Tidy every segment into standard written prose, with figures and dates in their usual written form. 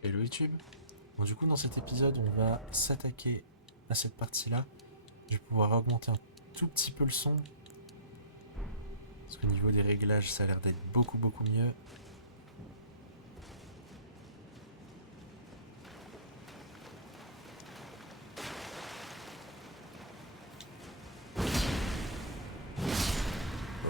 Hello YouTube. Bon, du coup, dans cet épisode, on va s'attaquer à cette partie-là. Je vais pouvoir augmenter un tout petit peu le son. Parce qu'au niveau des réglages, ça a l'air d'être beaucoup mieux.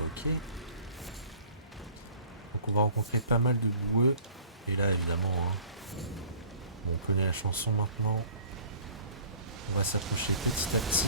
Ok. Donc on va rencontrer pas mal de boueux. Et là, évidemment, hein, on connaît la chanson maintenant. On va s'approcher petit à petit.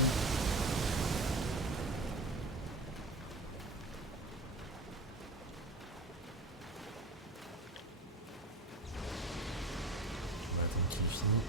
On va attendre qu'il finisse.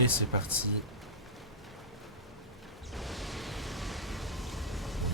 Et c'est parti.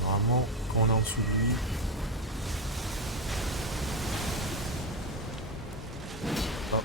Normalement, quand on est en dessous de lui, hop,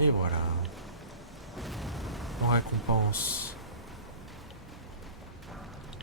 et voilà. En récompense,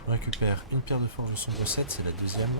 on récupère une pierre de forge de sombre 7, c'est la deuxième.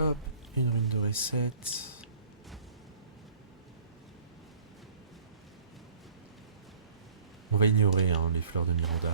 Hop, une rune dorée 7. On va ignorer hein, les fleurs de Miranda.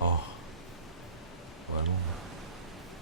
Oh, vraiment.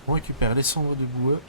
On récupère les cendres de boueux.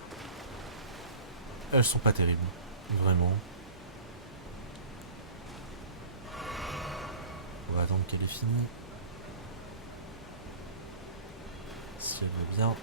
Elles sont pas terribles, vraiment. On va attendre qu'elle ait fini. Si elle veut bien.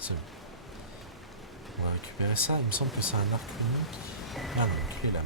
C'est bon. On va récupérer ça. Il me semble que c'est un arc unique. Ah non, clé lame.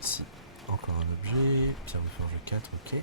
Si. Encore un objet. Pierre de forge 4, ok.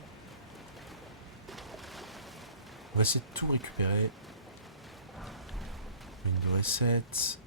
On va essayer de tout récupérer. Une dorée 7.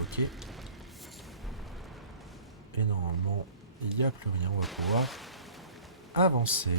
Ok. Et normalement, il n'y a plus rien. On va pouvoir avancer.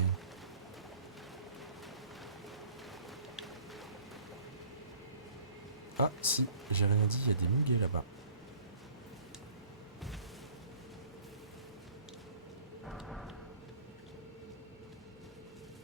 Ah, si, j'ai rien dit, il y a des muguets là-bas.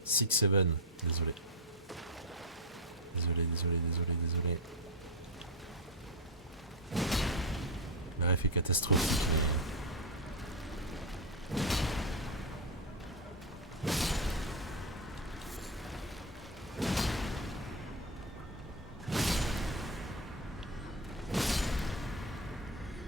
Six Seven, désolé. Désolé. La ref est catastrophique.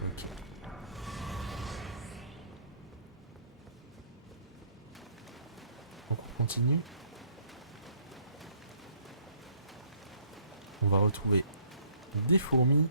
Ok. Donc on continue. On va retrouver des fourmis.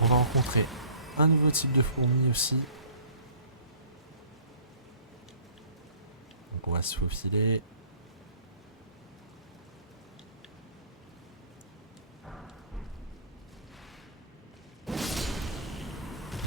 On va rencontrer un nouveau type de fourmi aussi. Donc on va se faufiler.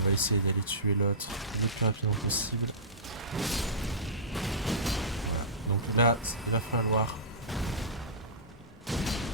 On va essayer d'aller tuer l'autre le plus rapidement possible. Voilà. Donc là, il va falloir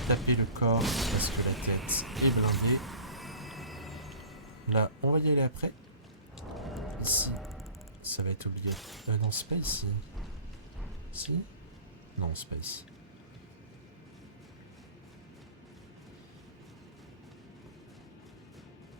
taper le corps parce que la tête est blindée. Là, on va y aller après. Ici, ça va être obligatoire. Non, c'est pas ici. Si? Non, c'est pas ici.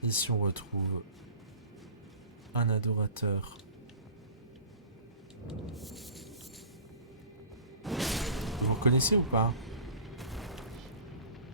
Ici, on retrouve un adorateur. Vous reconnaissez ou pas?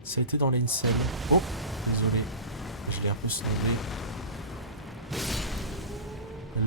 Ça a été dans l'Incel. Oh, désolé, je l'ai un peu snobé.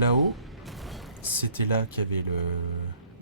Là-haut, c'était là qu'il y avait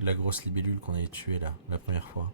la grosse libellule qu'on avait tuée là, la première fois.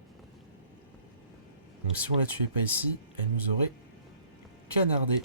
Donc si on la tuait pas ici, elle nous aurait canardé.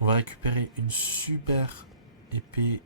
On va récupérer une super épée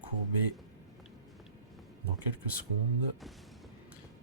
courbée dans quelques secondes.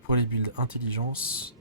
Pour les builds intelligence,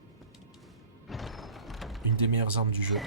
une des meilleures armes du jeu.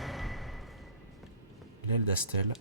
L'aile d'Astel.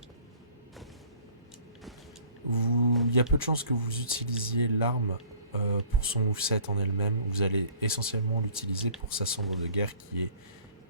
Il y a peu de chances que vous utilisiez l'arme pour son moveset en elle-même. Vous allez essentiellement l'utiliser pour sa cendre de guerre qui est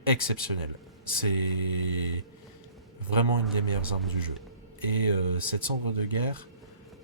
exceptionnelle. C'est vraiment une des meilleures armes du jeu. Et cette cendre de guerre,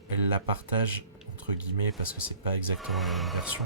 elle la partage entre guillemets parce que c'est pas exactement la même version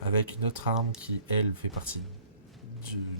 avec une autre arme qui elle fait partie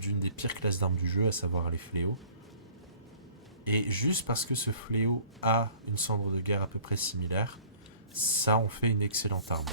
d'une des pires classes d'armes du jeu, à savoir les fléaux. Et juste parce que ce fléau a une cendre de guerre à peu près similaire, ça en fait une excellente arme.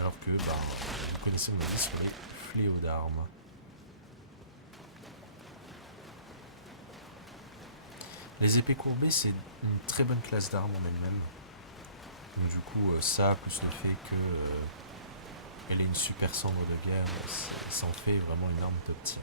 Alors que vous connaissez mon avis sur les fléaux d'armes. Les épées courbées, c'est une très bonne classe d'armes en elle-même. Donc du coup, ça, plus le fait que elle ait une super cendre de guerre, ça en fait vraiment une arme top tier.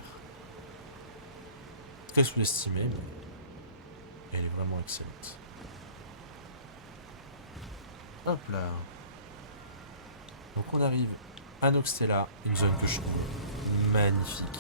Très sous-estimée, mais elle est vraiment excellente. Hop là. Donc on arrive à Noxtella, une zone que je trouve magnifique.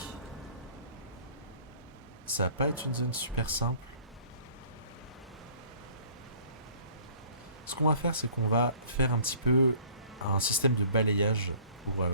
Ça va pas être une zone super simple. Ce qu'on va faire, c'est qu'on va faire un petit peu un système de balayage pour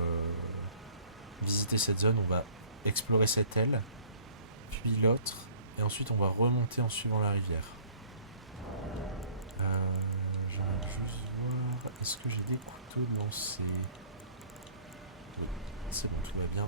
visiter cette zone. On va explorer cette aile, puis l'autre, et ensuite on va remonter en suivant la rivière. J'aimerais juste voir, est-ce que j'ai des couteaux de lancer? Oui, c'est bon, tout va bien.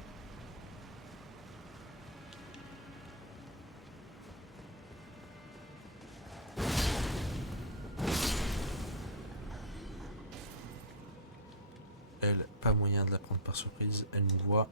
Elle, pas moyen de la prendre par surprise, elle nous voit.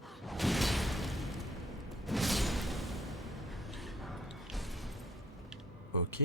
Ok.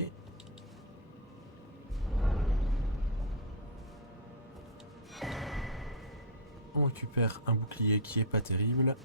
On récupère un bouclier qui est pas terrible.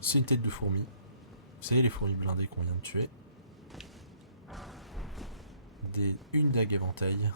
C'est une tête de fourmi. Vous savez, les fourmis blindées qu'on vient de tuer. Une dague éventail.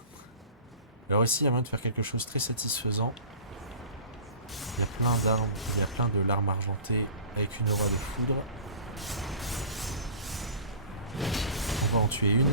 Alors ici, il y a moyen de faire quelque chose de très satisfaisant. Il y a plein d'armes, il y a plein de larmes argentées avec une aura de foudre. On va en tuer une. On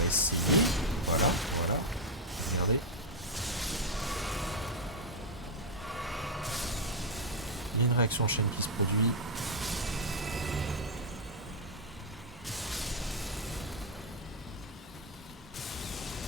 va essayer. Voilà, voilà. Regardez. Il y a une réaction en chaîne qui se produit.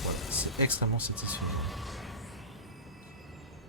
Voilà, c'est extrêmement satisfaisant.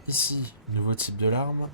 Ici, nouveau type de larmes.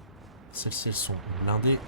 Celles-ci, elles sont blindées.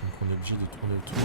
Donc on est obligé de tourner autour.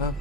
Hop.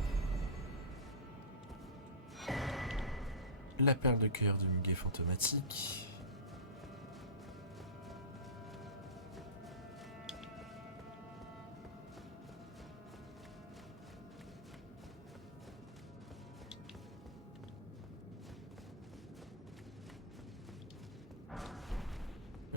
La perle de cœur de muguet fantomatique.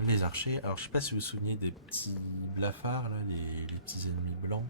Les archers. Alors je sais pas si vous vous souvenez des petits blafards là, les petits ennemis blancs.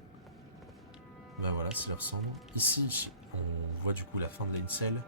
Voilà, c'est leur cendre. Ici, on voit du coup la fin de l'Aincel.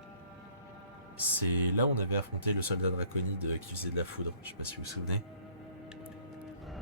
C'est là où on avait affronté le soldat draconide qui faisait de la foudre. Je sais pas si vous vous souvenez.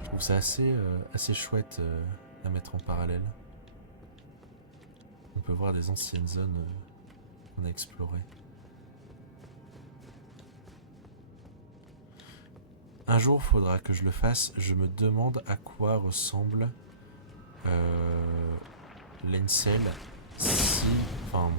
Je trouve ça assez chouette à mettre en parallèle. On peut voir des anciennes zones qu'on a explorées. Un jour, faudra que je le fasse. Je me demande à quoi ressemble l'Aincel si... Enfin...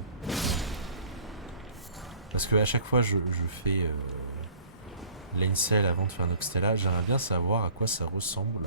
Parce que à chaque fois, je fais l'Aincel avant de faire Noxtella. J'aimerais bien savoir à quoi ça ressemble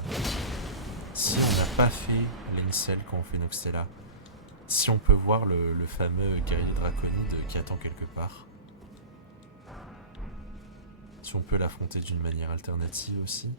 si on n'a pas fait l'Aincel quand on fait Noxtella. Si on peut voir le fameux guerrier draconide qui attend quelque part. Si on peut l'affronter d'une manière alternative aussi.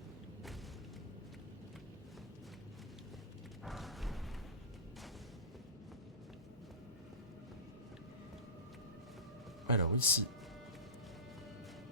Alors ici,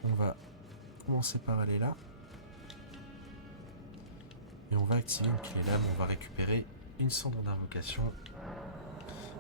on va commencer par aller là. Et on va activer une clé lame, on va récupérer une cendre d'invocation.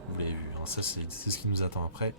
Vous l'avez vu, hein, ça c'est ce qui nous attend après.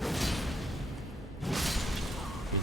Et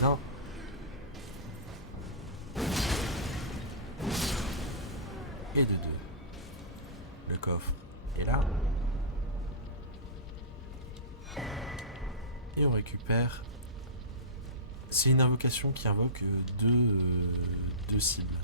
d'un. Et de deux. Le coffre est là. Et on récupère... C'est une invocation qui invoque deux cibles.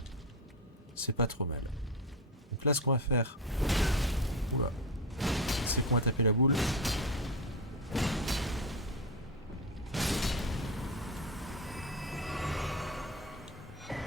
C'est pas trop mal. Donc là, ce qu'on va faire... Oula. C'est qu'on va taper la boule.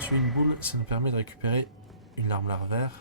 Tuer une boule, ça nous permet de récupérer une larme larvaire.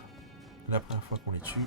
La première fois qu'on les tue.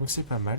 Donc c'est pas mal.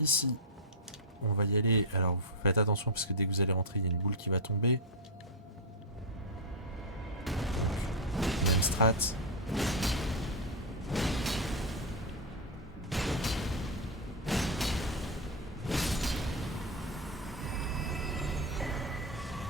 Ici, on va y aller. Alors faites attention parce que dès que vous allez rentrer, il y a une boule qui va tomber. Même strat.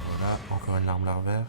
Voilà, encore une larme larvaire.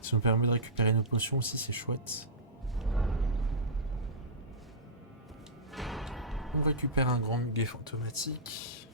Ça nous permet de récupérer nos potions aussi, c'est chouette. On récupère un grand muguet fantomatique.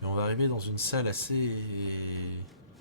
Et on va arriver dans une salle assez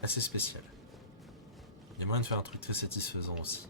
spéciale. Il y a moyen de faire un truc très satisfaisant aussi.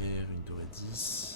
Guerre, une durée 10.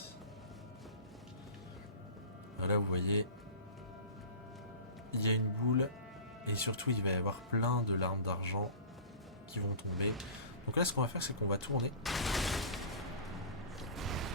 Voilà, vous voyez, il y a une boule et surtout il va y avoir plein de larmes d'argent qui vont tomber. Donc là, ce qu'on va faire, c'est qu'on va tourner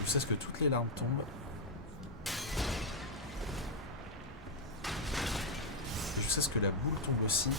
jusqu'à ce que toutes les larmes tombent. Jusqu'à ce que la boule tombe aussi.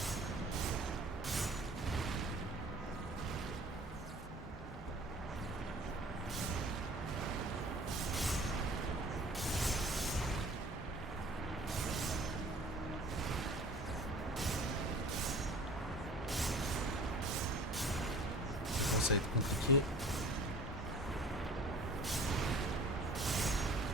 Ça va être compliqué.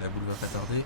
La boule va pas tarder.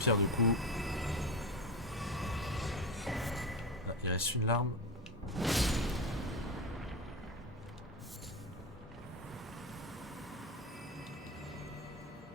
Pierre de coup. Là, il reste une larme.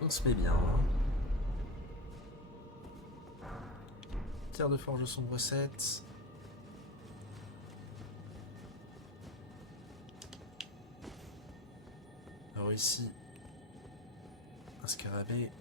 On se met bien. Pierre de forge sombre 7. par ici un scarabée.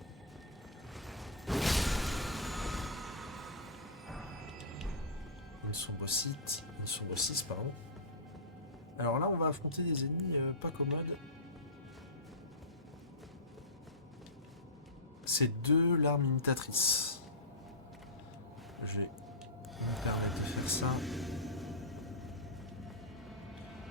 Une sombre 6, pardon. Alors là, on va affronter des ennemis pas commodes. C'est 2 larmes imitatrices. Je vais me permettre de faire ça.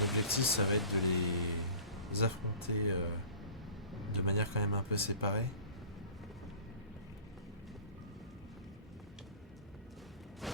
L'objectif, ça va être de les affronter de manière quand même un peu séparée. Ok,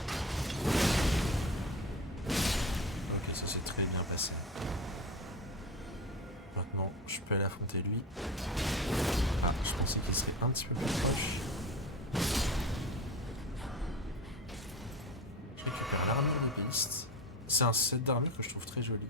ça s'est très bien passé. Maintenant, je peux aller affronter lui. Ah, je pensais qu'il serait un petit peu plus proche. Je récupère l'armure d'épéiste. C'est un set d'armure que je trouve très joli.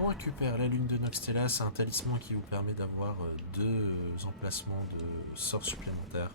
On récupère la lune de Noxtella, c'est un talisman qui vous permet d'avoir 2 emplacements de sorts supplémentaires.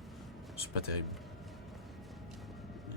C'est pas terrible.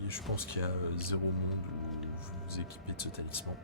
Et je pense qu'il y a 0 monde où vous vous équipez de ce talisman.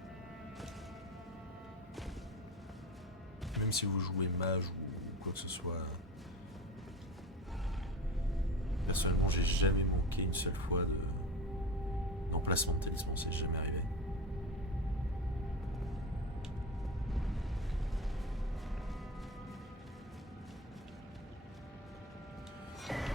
Même si vous jouez mage ou quoi que ce soit. Personnellement, j'ai jamais manqué une seule fois d'emplacement de talisman, c'est jamais arrivé.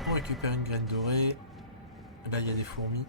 On récupère une graine dorée. Là, il y a des fourmis.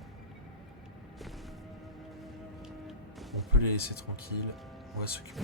On peut les laisser tranquilles. On va s'occuper.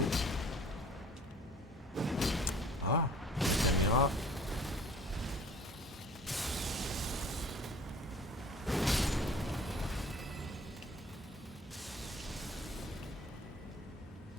Ah, caméra.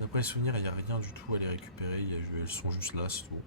D'après les souvenirs, il n'y a rien du tout à les récupérer. Elles sont juste là, c'est tout.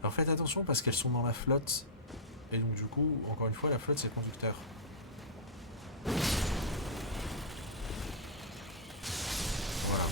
Alors faites attention parce qu'elles sont dans la flotte. Et donc du coup, encore une fois, la flotte c'est le conducteur. Voilà.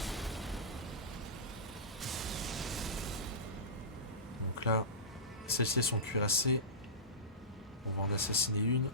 Donc là, celles-ci sont cuirassées. On va en assassiner une.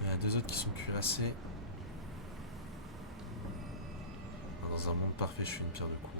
Il y en a 2 autres qui sont cuirassées. Dans un monde parfait, je suis une pierre de coups.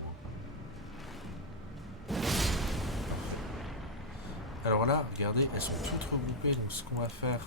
Alors là, regardez, elles sont toutes regroupées. Donc ce qu'on va faire,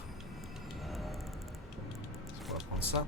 c'est qu'on va prendre ça.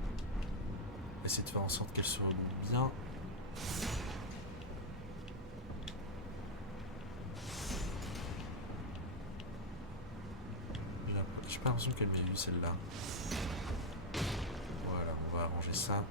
Essayer de faire en sorte qu'elles se regroupent bien. J'ai pas l'impression qu'elle m'ait eu celle-là. Voilà, on va arranger ça.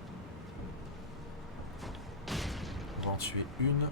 On va en tuer une.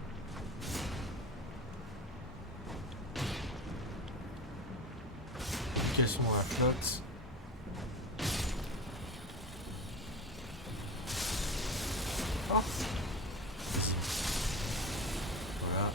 Qu'elles sont dans la flotte. Oh. Voilà.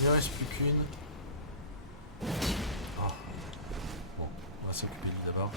Il ne reste plus qu'une. Oh. Bon, on va s'occuper de lui d'abord.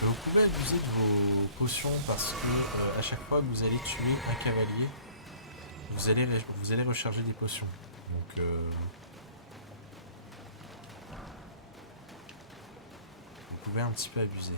Vous pouvez abuser de vos potions parce que à chaque fois que vous allez tuer un cavalier, vous allez recharger des potions. Donc vous pouvez un petit peu abuser.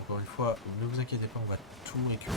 Encore une fois, ne vous inquiétez pas, on va tout récupérer.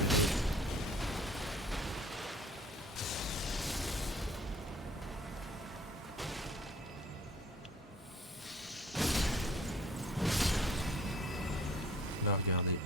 Là, regardez.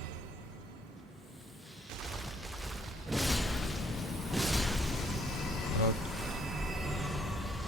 Hop.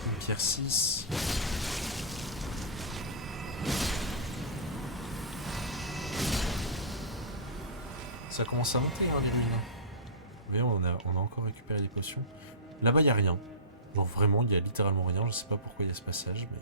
Une pierre 6. Ça commence à monter, hein, les lunes. voyez, on a encore récupéré des potions. Là-bas, il n'y a rien. Genre vraiment, il y a littéralement rien. Je sais pas pourquoi il y a ce passage, mais...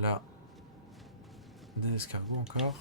Là, des escargots encore.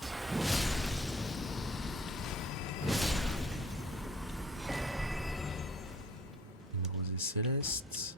Une rosée céleste.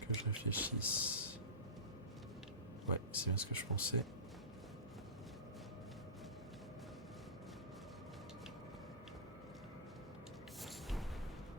Que je réfléchisse. Ouais, c'est bien ce que je pensais.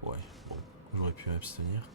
Ouais, bon, j'aurais pu m'abstenir.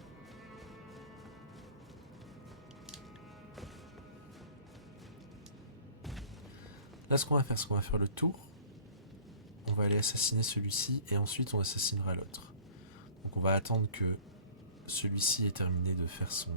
Là, ce qu'on va faire, c'est qu'on va faire le tour. On va aller assassiner celui-ci et ensuite on assassinera l'autre. Donc on va attendre que celui-ci ait terminé de faire sa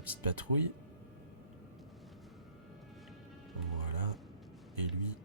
petite patrouille. Voilà. Et lui...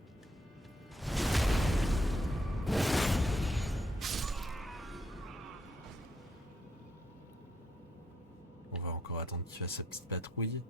On va encore attendre qu'il fasse sa petite patrouille.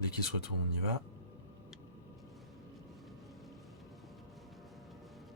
Dès qu'il se retourne, on y va.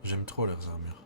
J'aime trop leurs armures.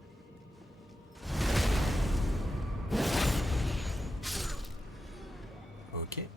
Ok.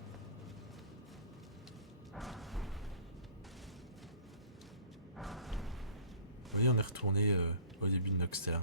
Vous voyez, on est retourné au début de Noxtella.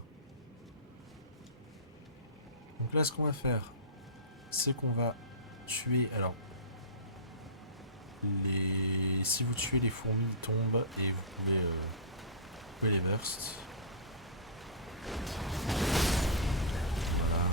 Donc là, ce qu'on va faire, c'est qu'on va tuer... Alors, si vous tuez les fourmis, ils tombent et vous pouvez les burst. Voilà.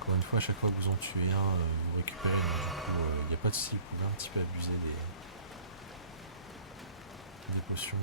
Encore une fois, à chaque fois que vous en tuez un, vous récupérez. Donc, du coup, il n'y a pas de souci, vous pouvez un petit peu abuser des potions.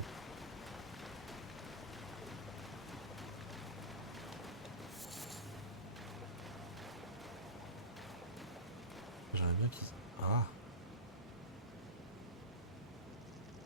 J'aimerais bien qu'ils... Ah!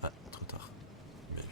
Ah, trop tard. Mais...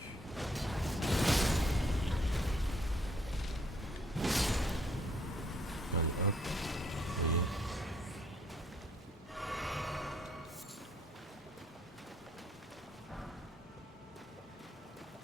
Allez, hop.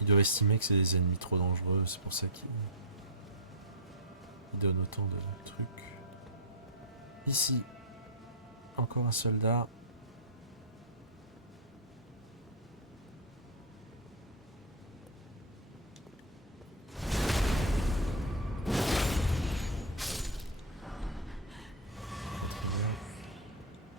Ils doivent estimer que c'est des ennemis trop dangereux, c'est pour ça qu'ils donnent autant de trucs. Ici, encore un soldat.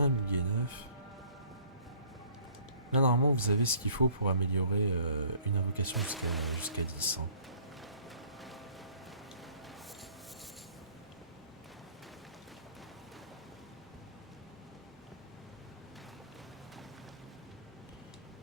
Un muguet neuf. Là, normalement, vous avez ce qu'il faut pour améliorer une invocation jusqu'à 10. Hein.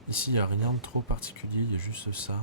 Ici, il n'y a rien de trop particulier, il y a juste ça.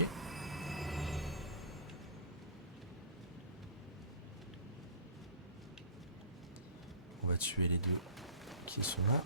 Ok. On va tuer les deux qui sont là.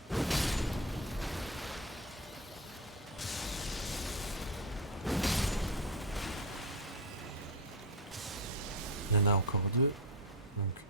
Il y en a encore deux. Donc,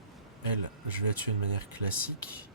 elle, je vais la tuer de manière classique.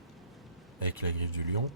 Avec la griffe du lion.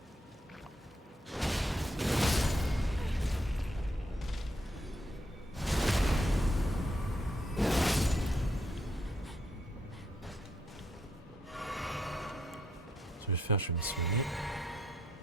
Ce que je vais faire, je vais me soigner.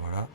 Voilà.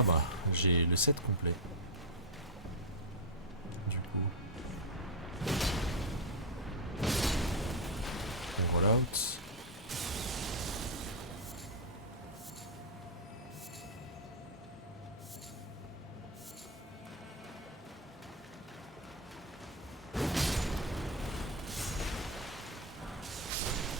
Ah bah, j'ai le set complet. Du coup, on roll out.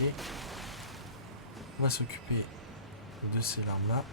Ok. On va s'occuper de ces larmes là.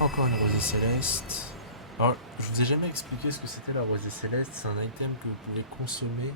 Encore une rosée céleste. Alors, je vous ai jamais expliqué ce que c'était la rosée céleste. C'est un item que vous pouvez consommer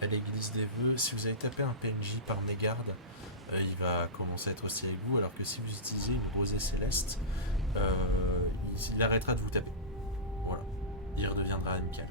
à l'église des vœux. Si vous avez tapé un PNJ par mégarde, il va commencer à être hostile avec vous. Alors que si vous utilisez une rosée céleste, il arrêtera de vous taper. Voilà. Il redeviendra amical.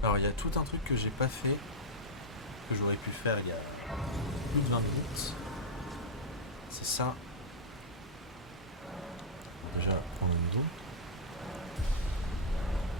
Alors, il y a tout un truc que j'ai pas fait, que j'aurais pu faire il y a plus de 20 minutes. C'est ça. Déjà, prendre une dos.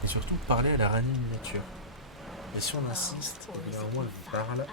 Et surtout, parler à la reine miniature. Et si on insiste, évidemment, elle vous parle.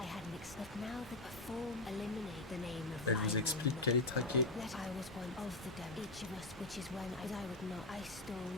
Elle vous explique qu'elle est traquée.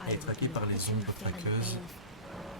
Elle est traquée par les ombres traqueuses.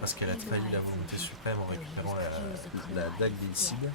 Parce qu'elle a trahi la volonté suprême en récupérant la dague des Icide.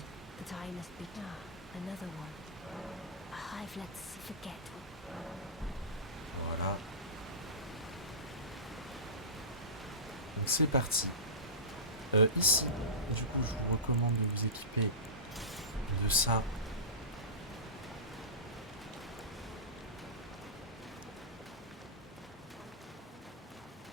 Voilà. Donc c'est parti. Ici, du coup, je vous recommande de vous équiper de ça.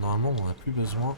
Normalement, on n'en a plus besoin.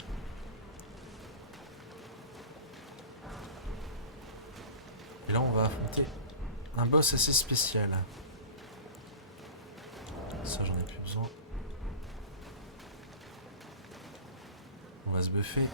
Et là, on va affronter un boss assez spécial. Ça, j'en ai plus besoin. On va se buffer.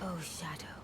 Oh Shadow,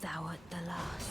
thou art the last.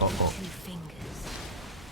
Oh, Tell oh. two fingers.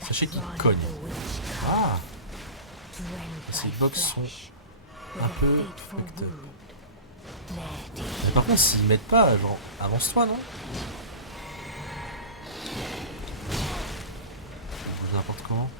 Sachez qu'il cogne. Ah, ces box sont un peu fucked up. Mais par contre, s'ils mettent pas, genre, avance-toi, non? On bouge n'importe comment.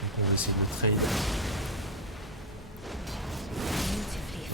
Donc on va essayer de trade.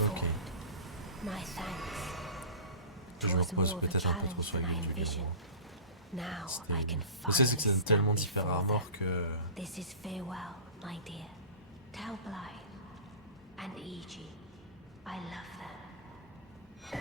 Ok. Je me repose peut-être un peu trop sur les gueules du gamin. Je sais que c'est tellement différent armor que... This is farewell, my dear. Tell Blythe and Iji, I love them.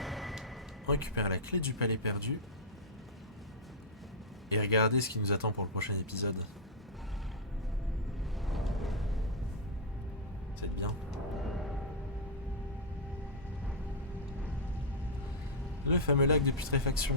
On récupère la clé du palais perdu. Et regardez ce qui nous attend pour le prochain épisode. C'est bien. Le fameux lac de putréfaction.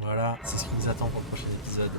Voilà, c'est ce qui nous attend pour le prochain épisode.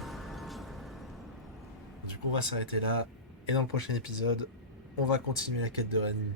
Du coup, on va s'arrêter là. Et dans le prochain épisode, on va continuer la quête de Rani.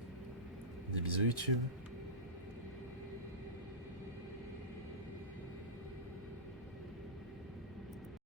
Des bisous YouTube.